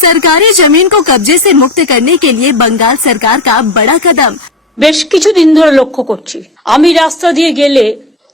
सरकारी जमीन को कब्जे से मुक्त करने के लिए बंगाल सरकार का बड़ा कदम। বেশ কিছুদিন ধরে লক্ষ্য করছি, আমি রাস্তা দিয়ে গেলে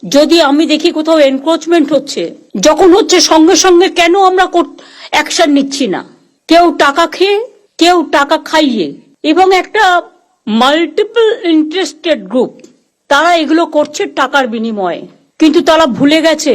যদি আমি দেখি কোথাও এনক্রোচমেন্ট হচ্ছে, যখন হচ্ছে সঙ্গে সঙ্গে কেন আমরা অ্যাকশন নিচ্ছি না? কেউ টাকা খেয়ে, কেউ টাকা খাইয়ে, এবং একটা মাল্টিপল ইন্টারেস্টেড গ্রুপ, তারা এগুলো করছে টাকার বিনিময়ে। কিন্তু তারা ভুলে গেছে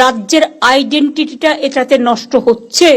রাজ্যের আইডেন্টিটিটা এটাতে নষ্ট হচ্ছে।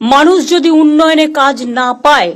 মানুষ যদি উন্নয়নে কাজ না পায়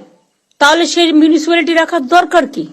তাহলে সেই মিউনিসিপ্যালিটি রাখার দরকার কি,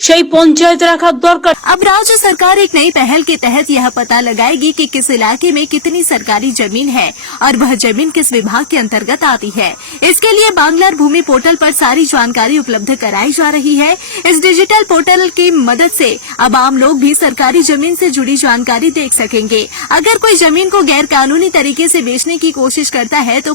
সেই पंचायत रखा दरकार। अब राज्य सरकार एक नई पहल के तहत यह पता लगाएगी कि किस इलाके में कितनी सरकारी जमीन है और वह जमीन किस विभाग के अंतर्गत आती है। इसके लिए बांग्लार भूमि पोर्टल पर सारी जानकारी उपलब्ध कराई जा रही है। इस डिजिटल पोर्टल की मदद से अब आम लोग भी सरकारी जमीन से जुड़ी जानकारी देख सकेंगे। अगर कोई जमीन को गैर कानूनी तरीके से बेचने की कोशिश करता है तो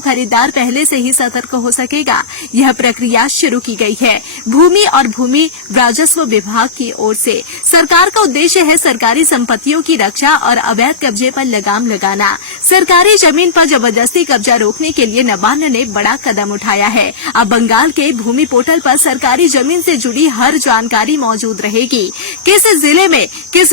खरीदार पहले से ही सतर्क हो सकेगा। यह प्रक्रिया शुरू की गई है। भूमि और भूमि राजस्व विभाग की ओर से सरकार का उद्देश्य है सरकारी संपत्तियों की रक्षा और अवैध कब्जे पर लगाम लगाना। सरकारी जमीन पर जबरदस्ती कब्जा रोकने के लिए नबार्ड ने बड़ा कदम उठाया है। अब बंगाल के भूमि पोर्टल पर सरकारी जमीन से जुड़ी हर जानकारी मौजूद रहेगी। किस जिले में किस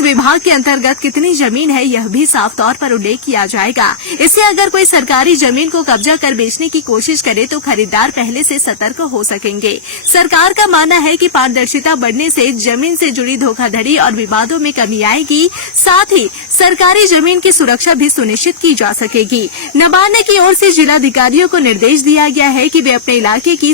विभाग के अंतर्गत कितनी जमीन है यह भी साफ तौर पर उल्लेख किया जाएगा। इससे अगर कोई सरकारी जमीन को कब्जा कर बेचने की कोशिश करे तो खरीदार पहले से सतर्क हो सकेंगे। सरकार का मानना है कि पारदर्शिता बढ़ने से जमीन से जुड़ी धोखाधड़ी और विवादों में कमी आएगी, साथ ही सरकारी जमीन की सुरक्षा भी सुनिश्चित की जा सकेगी। नबार्ड की ओर से जिलाधिकारियों को निर्देश दिया गया है कि वे अपने इलाके की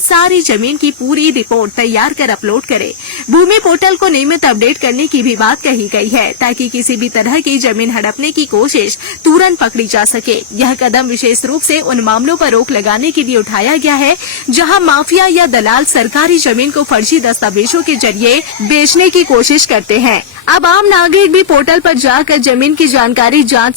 सारी जमीन की पूरी रिपोर्ट तैयार कर अपलोड करें। भूमि पोर्टल को नियमित अपडेट करने की भी बात कही गई है ताकि किसी भी तरह की जमीन हड़पने की कोशिश तुरंत पकड़ी जा सके। यह कदम विशेष रूप से उन मामलों पर रोक लगाने के लिए उठाया गया है जहां माफिया या दलाल सरकारी जमीन को फर्जी दस्तावेजों के जरिए बेचने की कोशिश करते हैं। अब आम नागरिक भी पोर्टल पर जाकर जमीन की जानकारी जांच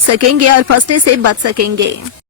सकेंगे और फंसने से बच सकेंगे।